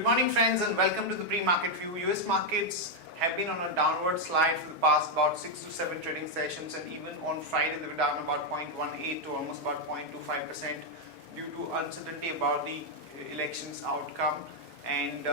Good morning friends and welcome to the pre-market view. US markets have been on a downward slide for the past about 6 to 7 trading sessions, and even on Friday they were down about 0.18 to almost about 0.25% due to uncertainty about the elections outcome, and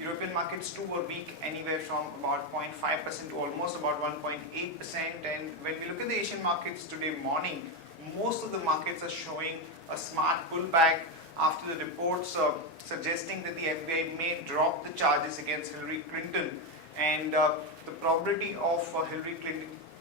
European markets too were weak, anywhere from about 0.5% to almost about 1.8%. And when we look at the Asian markets today morning, most of the markets are showing a smart pullback after the reports suggesting that the FBI may drop the charges against Hillary Clinton, and the probability of Hillary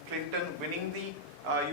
Clinton winning the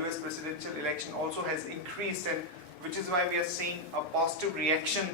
US presidential election also has increased, and which is why we are seeing a positive reaction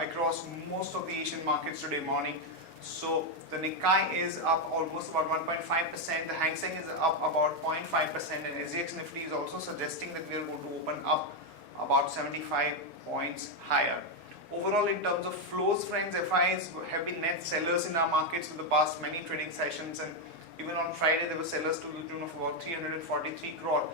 across most of the Asian markets today morning. So the Nikkei is up almost about 1.5%, the Hang Seng is up about 0.5%, and SGX Nifty is also suggesting that we are going to open up about 75 points higher. Overall, in terms of flows, friends, FIs have been net sellers in our markets for the past many trading sessions, and even on Friday there were sellers to the tune of about 343 crore.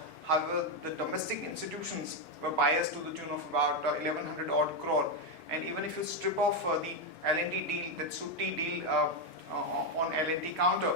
However, the domestic institutions were buyers to the tune of about 1100 odd crore, and even if you strip off the L&T deal, that Sutti deal on L&T counter,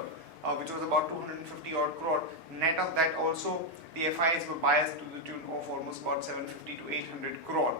which was about 250 odd crore, net of that also the FIs were buyers to the tune of almost about 750 to 800 crore.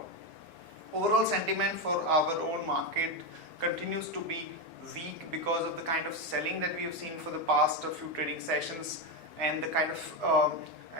Overall sentiment for our own market continues to be weak because of the kind of selling that we have seen for the past few trading sessions, and the kind of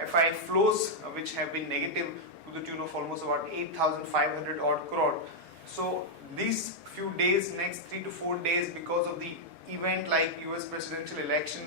FI flows which have been negative to the tune of almost about 8,500 odd crore. So these few days, next 3 to 4 days, because of the event like US presidential election,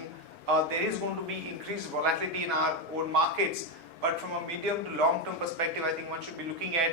there is going to be increased volatility in our own markets. But from a medium to long term perspective, I think one should be looking at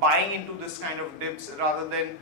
buying into this kind of dips rather than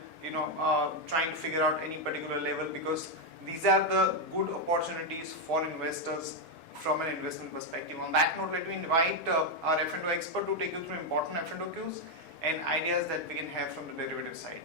trying to figure out any particular level, because these are the good opportunities for investors from an investment perspective. On that note, let me invite our F&O expert to take you through important F&O cues and ideas that we can have from the derivative side.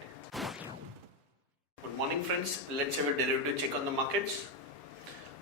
Good morning friends, let's have a derivative check on the markets.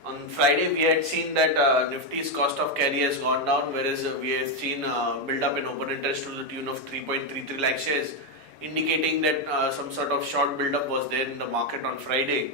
On Friday we had seen that Nifty's cost of carry has gone down, whereas we have seen build up in open interest to the tune of 3.33 lakh shares, indicating that some sort of short build up was there in the market on Friday.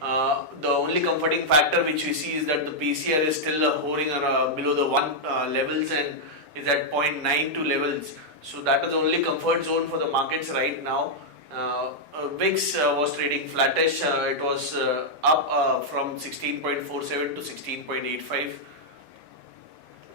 The only comforting factor which we see is that the PCR is still hovering below the 1 levels and is at 0.92 levels. So that is the only comfort zone for the markets right now. VIX was trading flattish. It was up from 16.47 to 16.85.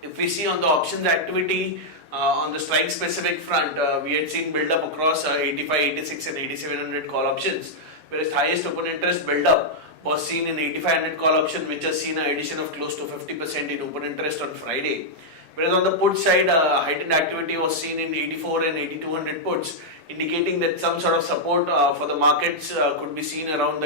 If we see on the options activity, on the strike specific front, we had seen build up across 85, 86 and 8700 call options, whereas highest open interest build up was seen in 8500 call option, which has seen an addition of close to 50% in open interest on Friday. Whereas on the put side, heightened activity was seen in 84 and 8200 puts, indicating that some sort of support for the markets could be seen around the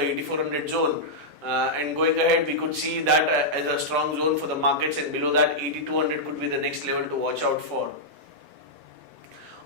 8400 zone, and going ahead we could see that as a strong zone for the markets, and below that 8200 could be the next level to watch out for.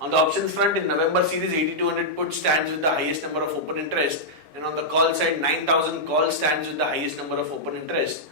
On the options front, in November series, 8200 put stands with the highest number of open interest, and on the call side 9000 call stands with the highest number of open interest.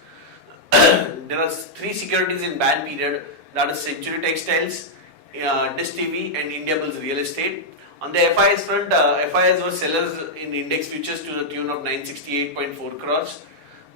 There are 3 securities in ban period, that is Century Textiles, Dish TV and India Bulls Real Estate. On the FIs front, FIs were sellers in index futures to the tune of 968.4 crores.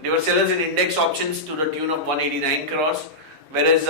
They were sellers in index options to the tune of 189 crores. Whereas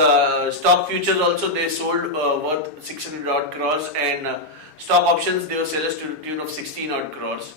stock futures also they sold worth 600 odd crores, and stock options they were sellers to the tune of 16 odd crores.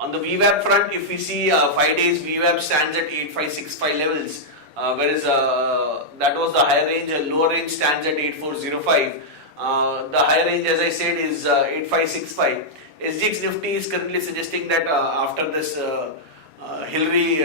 On the VWAP front, if we see 5 days VWAP stands at 8565 levels, whereas that was the higher range, lower range stands at 8405. The higher range, as I said, is 8565. SGX Nifty is currently suggesting that after this Hillary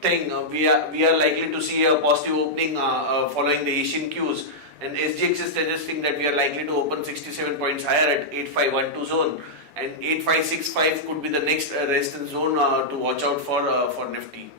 thing, we are likely to see a positive opening following the Asian cues, and SGX is suggesting that we are likely to open 67 points higher at 8512 zone, and 8565 could be the next resistance zone to watch out for Nifty.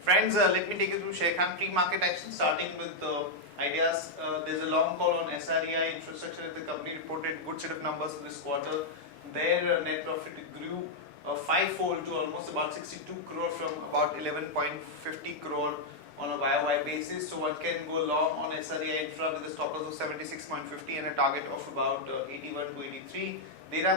Friends, let me take you through Sharekhan pre-market action, starting with the ideas. There's a long call on SREI infrastructure. The company reported good set of numbers for this quarter. Their net profit grew 5-fold to almost about 62 crore from about 11.50 crore on a YOY basis. So one can go long on SREI infra with a stop loss of 76.50 and a target of about 81 to 83. Dena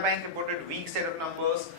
Bank reported weak set of numbers.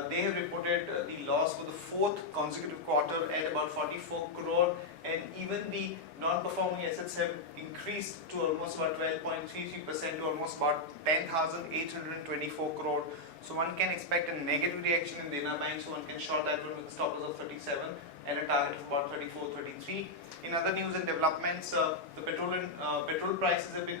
They have reported the loss for the fourth consecutive quarter at about 44 crore, and even the non-performing assets have increased to almost about 12.33% to almost about 10,824 crore. So one can expect a negative reaction in Dena Bank, so one can short that one with a stop loss of 37 and a target of about 34, 33. In other news and developments, the petrol prices have been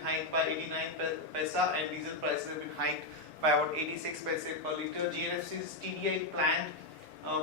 hiked by 89 paisa and diesel prices have been hiked by about 86 paise per litre. GNFC's TDI plant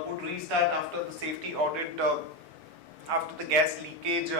would restart after the safety audit after the gas leakage.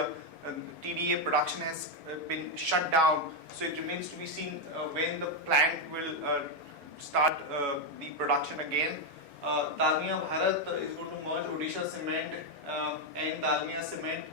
TDA production has been shut down, so it remains to be seen when the plant will start the production again. Dalmia Bharat is going to merge Odisha Cement and Dalmia Cement,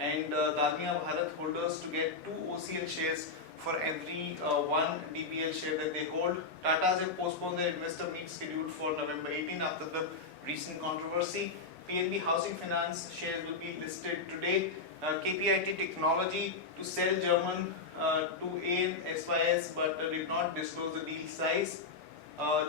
and Dalmia Bharat holders to get 2 OCL shares for every 1 DBL share that they hold. Tatas have postponed their investor meet scheduled for November 18 after the recent controversy. PNB Housing Finance shares will be listed today. KPIT Technology to sell German to AN SYS but did not disclose the deal size.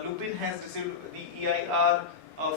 Lupin has received the EIR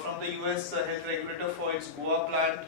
from the US health regulator for its Goa plant,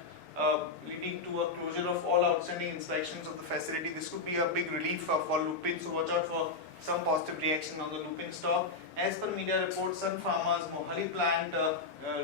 leading to a closure of all outstanding inspections of the facility. This could be a big relief for Lupin, so watch out for some positive reaction on the Lupin stock. As per media reports, Sun Pharma's Mohali plant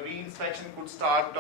re-inspection could start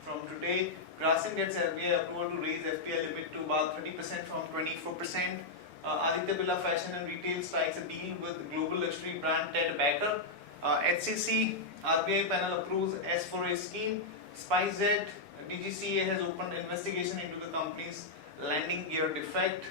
from today. Grasim gets RBI approval to raise FPI limit to about 30% from 24%. Aditya Birla Fashion and Retail strikes a deal with global luxury brand Ted Baker. HCC RBI panel approves S4A scheme. SpiceJet DGCA has opened investigation into the company's landing gear defect.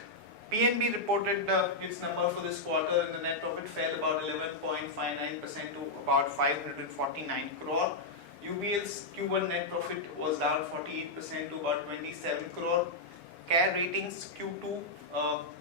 PNB reported its number for this quarter, and the net profit fell about 11.59% to about 549 crore. UBL's Q1 net profit was down 48% to about 27 crore. CARE Ratings Q2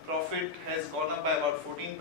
profit has gone up by about 14%.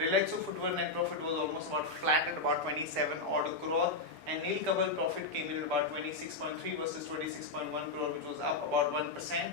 Relaxo Footwear net profit was almost about flat at about 27 odd crore, and Neil Kabel profit came in at about 26.3 versus 26.1 crore, which was up about 1%.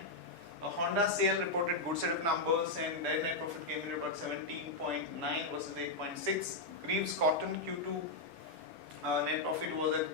Honda Sale reported good set of numbers, and their net profit came in at about 17.9 versus 8.6. Greaves Cotton Q2 net profit was at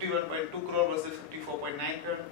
51.2 crore versus 54.9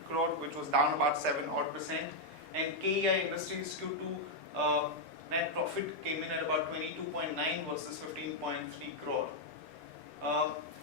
crore, which was down about 7 odd percent. And KEI Industries Q2 net profit came in at about 22.9 versus 15.3 crore.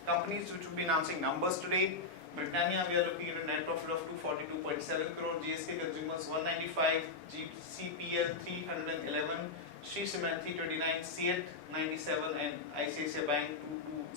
Companies which will be announcing numbers today: Britannia, we are looking at a net profit of 242.7 crore, GSK Consumers 195, GCPL 311, Shree Cement 329, CEAT 97, and ICICI Bank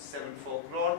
2274 crore.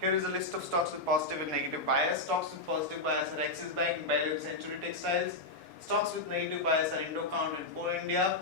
Here is a list of stocks with positive and negative bias. Stocks with positive bias are Axis Bank, Bell and Century Textiles. Stocks with negative bias are Indocount and Core India.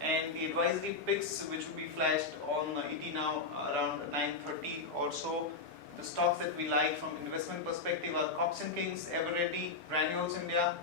And the advisory picks which will be flashed on ET now around 9:30 also. The stocks that we like from investment perspective are Cox & Kings, Eveready, Granules India,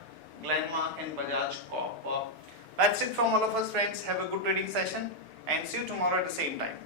Glenmark and Bajaj Corp. That's it from all of us, friends. Have a good trading session and see you tomorrow at the same time.